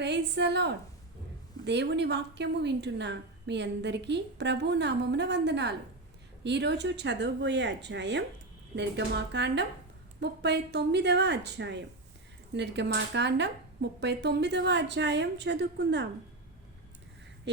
Praise the lord. దేవుని వాక్యము వింటున్న మీ అందరికీ ప్రభు నామమున వందనాలు. ఈరోజు చదవబోయే అధ్యాయం నిర్గమాకాండం 39వ అధ్యాయం. నిర్గమాకాండం 39వ అధ్యాయం చదువుకుందాం.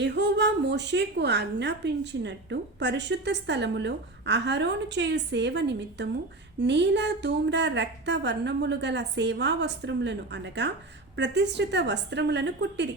యెహోవా మోషేకు ఆజ్ఞాపించినట్టు పరిశుద్ధ స్థలములో అహరోను చేయు సేవ నిమిత్తము నీల ధూమ్ర రక్త వర్ణములు గల సేవా వస్త్రములను అనగా ప్రతిష్ఠిత వస్త్రములను కుట్టిరి.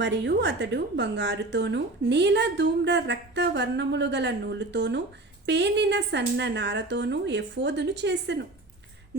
మరియు అతడు బంగారుతోనూ నీల ధూమ్ర రక్త వర్ణములు గల నూలుతోనూ పేనిన సన్న నారతోనూ ఎఫోదును చేసెను.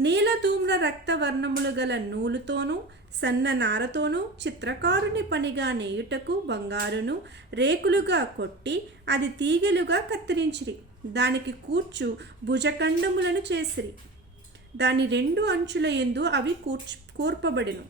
నీల ధూమ్ర రక్త వర్ణములు గల నూలుతోనూ సన్న నారతోనూ చిత్రకారుని పనిగా నేయుటకు బంగారును రేకులుగా కొట్టి అది తీగెలుగా కత్తిరించిరి. దానికి కూర్చు భుజఖండములను చేసిరి. దాని రెండు అంచుల యందు అవి కూర్పబడెను.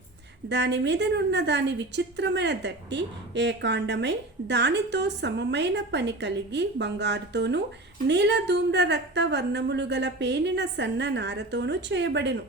దాని మీదనున్న దాని విచిత్రమైన దట్టి ఏకాండమై దానితో సమమైన పని కలిగి బంగారుతోనూ నీల ధూమ్ర రక్త వర్ణములు గల పేనిన సన్న నారతోనూ చేయబడెను.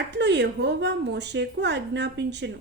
అట్లు యెహోవా మోషేకు ఆజ్ఞాపించెను.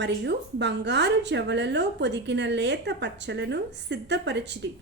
మరియు బంగారు జవలలో పొదిగిన లేత పచ్చలను సిద్ధపరచిరి.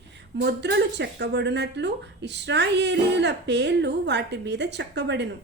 ముద్రలు చెక్కబడినట్లు ఇశ్రాయేలీయుల పేర్లు వాటి మీద చెక్కబడెను.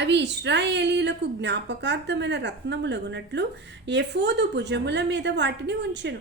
అవి ఇశ్రాయేలీయులకు జ్ఞాపకార్థమైన రత్నములగునట్లు ఎఫోదు భుజముల మీద వాటిని ఉంచెను.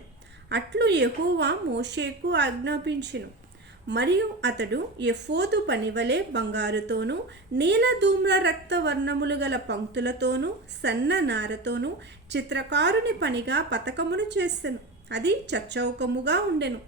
అట్లు యెహోవా మోషేకు ఆజ్ఞాపించెను. మరియు అతడు ఎఫోదు పనివలే బంగారుతోనూ నీల ధూమ్ర రక్త వర్ణములు గల పంక్తులతోనూ సన్న నారతోనూ చిత్రకారుని పనిగా పతకమును చేసెను. అది చచ్చౌకముగా ఉండెను.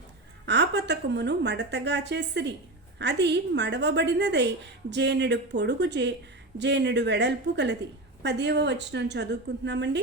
ఆ పతకమును మడతగా చేసిరి. అది మడవబడినదై జేనెడు పొడుగు జేనెడు వెడల్పు గలది. 10వ వచనం చదువుకుంటున్నామండి.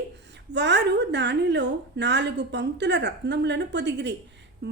వారు దానిలో 4 పంక్తుల రత్నములను పొదిగిరి.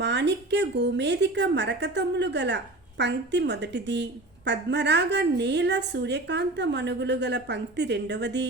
మాణిక్య గోమేధిక మరకతములు గల పంక్తి మొదటిది, పద్మరాగ నీల సూర్యకాంత మనుగులు గల పంక్తి రెండవది,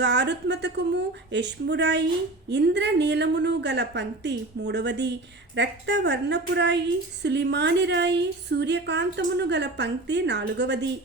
గారుత్మతకము యష్మురాయి ఇంద్ర నీలమును గల పంక్తి మూడవది, రక్తవర్ణపురాయి సులిమానిరాయి సూర్యకాంతమును గల పంక్తి నాలుగవది.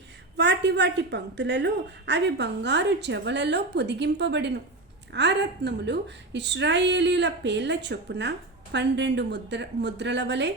వాటి పంక్తులలో అవి బంగారు జవలలో పొదిగింపబడిను. ఆ రత్నములు ఇశ్రాయేలీయుల పేర్ల చొప్పున 12 ముద్రల వలె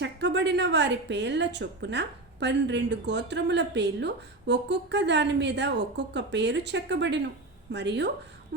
చెక్కబడిన వారి పేర్ల చొప్పున 12 గోత్రముల పేర్లు ఒక్కొక్క దాని మీద ఒక్కొక్క పేరు చెక్కబడిను. మరియు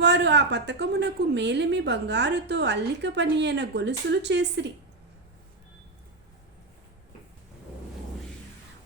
వారు ఆ పతకమునకు మేలిమి బంగారుతో అల్లిక పని అయిన గొలుసులు చేసిరి.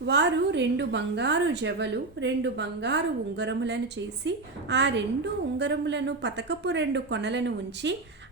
వారు 2 బంగారు జవలు 2 బంగారు ఉంగరములను చేసి ఆ 2 ఉంగరములను పతకపు 2 కొనలను ఉంచి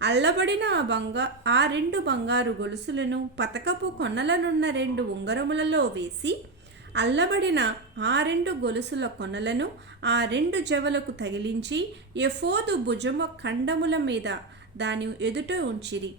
అల్లబడిన ఆ 2 బంగారు గొలుసులను పతకపు కొనలనున్న 2 ఉంగరములలో వేసి అల్లబడిన ఆ 2 గొలుసుల కొనలను ఆ 2 జవలకు తగిలించి ఎఫోదు భుజము ఖండముల మీద దాని ఎదుట ఉంచిరి.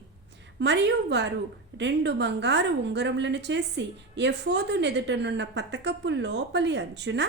మరియు వారు 2 బంగారు ఉంగరములను చేసి ఎఫోదు నెదుటనున్న పతకపు లోపలి అంచున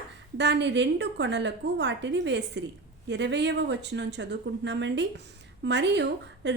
దాని 2 కొనలకు వాటిని వేసిరి. 20వ వచనం చదువుకుంటున్నామండి. మరియు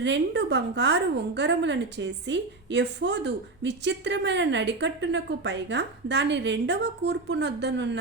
2 బంగారు ఉంగరములను చేసి ఎఫోదు విచిత్రమైన నడికట్టునకు పైగా దాని 2వ కూర్పు నొద్దనున్న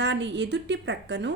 దాని ఎదుటి ప్రక్కను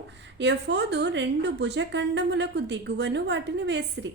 ఎఫోదు 2 భుజఖండములకు దిగువను వాటిని వేసిరి.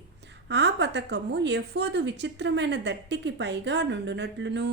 ఆ పతకము ఎఫోదు విచిత్రమైన దట్టికి పైగా నుండునట్లును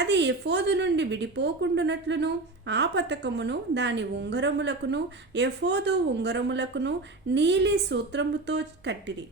అది ఎఫోదు నుండి విడిపోకుండునట్లును ఆ పతకమును దాని ఉంగరములకును ఎఫోదు ఉంగరములకును నీలి సూత్రముతో కట్టిరి.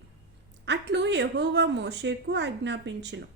అట్లు యెహోవా మోషేకు ఆజ్ఞాపించెను.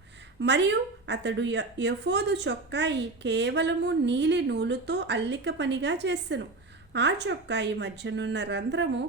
మరియు అతడు ఎఫోదు చొక్కాయి కేవలము నీలి నూలుతో అల్లిక పనిగా చేసెను. ఆ చొక్కాయి మధ్యనున్న రంధ్రము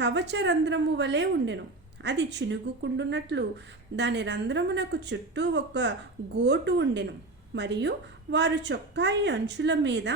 కవచ రంధ్రము వలె ఉండెను. అది చినుగుకుండునట్లు దాని రంధ్రమునకు చుట్టూ ఒక గోటు ఉండెను. మరియు వారు చొక్కాయి అంచుల మీద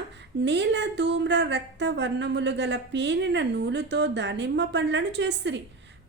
నీల ధూమ్ర రక్త వర్ణములు గల పేనిన నూలుతో దానిమ్మ పండ్లను చేసిరి.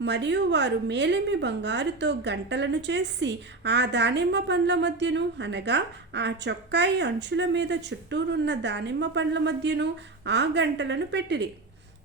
మరియు వారు మేలిమి బంగారుతో గంటలను చేసి ఆ దానిమ్మ పండ్ల మధ్యను అనగా ఆ చొక్కాయి అంచుల మీద చుట్టూనున్న దానిమ్మ పండ్ల మధ్యను ఆ గంటలను పెట్టిరి.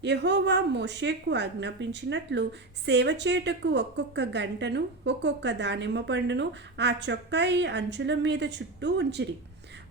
యెహోవా మోషేకు ఆజ్ఞాపించినట్లు సేవ చేయుటకు ఒక్కొక్క గంటను ఒక్కొక్క దానిమ్మ పండును ఆ చొక్కాయి అంచుల మీద చుట్టూ ఉంచిరి.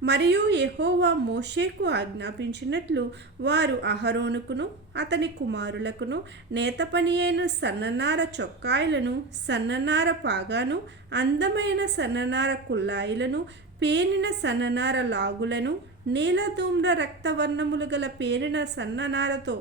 మరియు యెహోవా మోషేకు ఆజ్ఞాపించినట్లు వారు అహరోనుకును అతని కుమారులకును నేత పని అయిన సన్ననార చొక్కాయిలను, సన్ననార పాగాను, అందమైన సన్ననార కుల్లాయిలను, పేనిన సన్ననార లాగులను, నీలధూమ్ర రక్తవర్ణములు గల పేరిన సన్ననారతో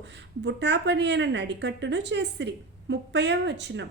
బుటాపని అయిన నడికట్టును చేసిరి. 30వ వచనం.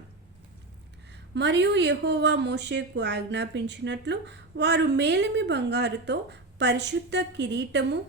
మరియు యెహోవా మోషేకు ఆజ్ఞాపించినట్లు వారు మేలిమి బంగారుతో పరిశుద్ధ కిరీటము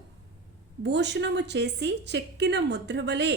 భూషణము చేసి చెక్కిన ముద్రవలే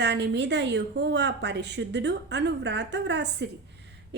దాని మీద యెహోవా పరిశుద్ధుడు అను వ్రాత వ్రాసిరి.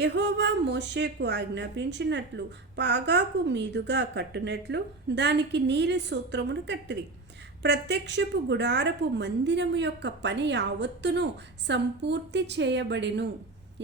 యెహోవా మోషేకు ఆజ్ఞాపించినట్లు పాగాకు మీదుగా కట్టునట్లు దానికి నీలి సూత్రమును కట్టిరి. ప్రత్యక్షపు గుడారపు మందిరము యొక్క పని యావత్తును సంపూర్తి చేయబడెను.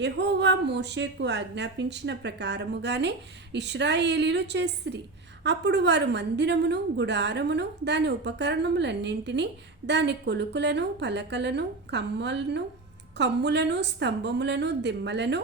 యెహోవా మోషేకు ఆజ్ఞాపించిన ప్రకారముగానే ఇశ్రాయేలీలు చేసిరి. అప్పుడు వారు మందిరమును, గుడారమును, దాని ఉపకరణములన్నింటినీ, దాని కొలుకులను, పలకలను, కమ్ములను, స్తంభములను, దిమ్మలను,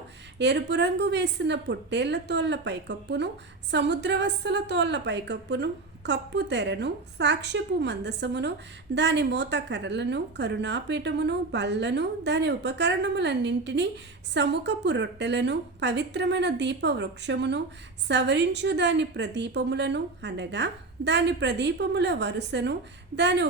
ఎరుపు రంగు వేసిన పొట్టేళ్ల తోళ్ల పైకప్పును, సముద్రవత్సల తోళ్ల పైకప్పును, కప్పు తెరను, సాక్ష్యపు మందసమును, దాని మోత కర్రలను, కరుణాపీఠమును, బల్లను, దాని ఉపకరణములన్నింటినీ, సముఖపు రొట్టెలను, పవిత్రమైన దీప వృక్షమును, సవరించు దాని ప్రదీపములను అనగా దాని ప్రదీపముల వరుసను, దాని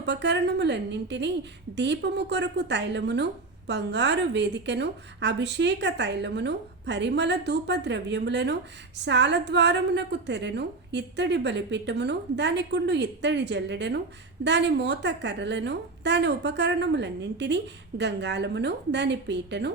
ఉపకరణములన్నింటినీ, దీపము కొరకు తైలమును, బంగారు వేదికను, అభిషేక తైలమును, పరిమళ ధూప ద్రవ్యములను, శాలద్వారమునకు తెరను, ఇత్తడి బలిపీఠమును, దాని కుండు ఇత్తడి జల్లెడను, దాని మోత కర్రలను, దాని ఉపకరణములన్నింటినీ, గంగాలమును, దాని పీటను,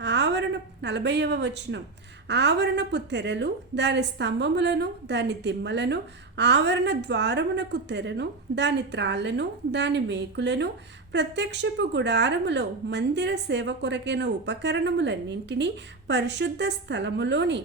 40వ వచనం. ఆవరణపు తెరలు, దాని స్తంభములను, దాని దిమ్మలను, ఆవరణ ద్వారమునకు తెరను, దాని త్రాళ్లను, దాని మేకులను, ప్రత్యక్షపు గుడారములో మందిర సేవ కొరకైన ఉపకరణములన్నింటినీ, పరిశుద్ధ స్థలములోని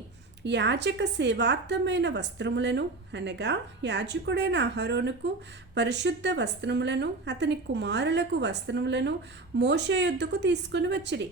యాజక సేవార్థమైన వస్త్రములను అనగా యాజకుడైన అహరోనుకు పరిశుద్ధ వస్త్రములను, అతని కుమారులకు వస్త్రములను మోషే యొద్దకు తీసుకుని వచ్చిరి.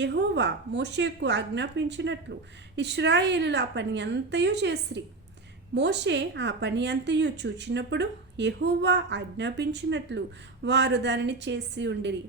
యెహోవా మోషేకు ఆజ్ఞాపించినట్లు ఇశ్రాయేలుల ఆ పని అంతయు చేసిరి. మోషే ఆ పని అంతయు చూచినప్పుడు యెహోవా ఆజ్ఞాపించినట్లు వారు దానిని చేసి ఉండిరి.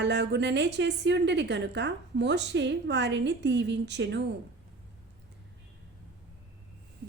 అలాగుననే చేసి ఉండిరి గనుక మోషే వారిని దీవించెను.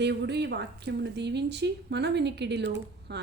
దేవుడు ఈ వాక్యమును దీవించి మన వినికిడిలో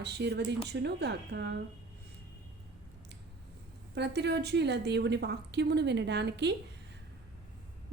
ఆశీర్వదించును గాక. ప్రతిరోజు ఇలా దేవుని వాక్యమును వినడానికి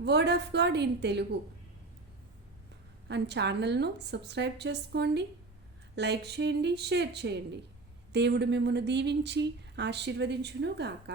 word of God in Telugu అని ఛానల్ను సబ్స్క్రైబ్ చేసుకోండి, లైక్ చేయండి, షేర్ చేయండి. దేవుడు మిమ్మల్ని దీవించి ఆశీర్వదించును గాక.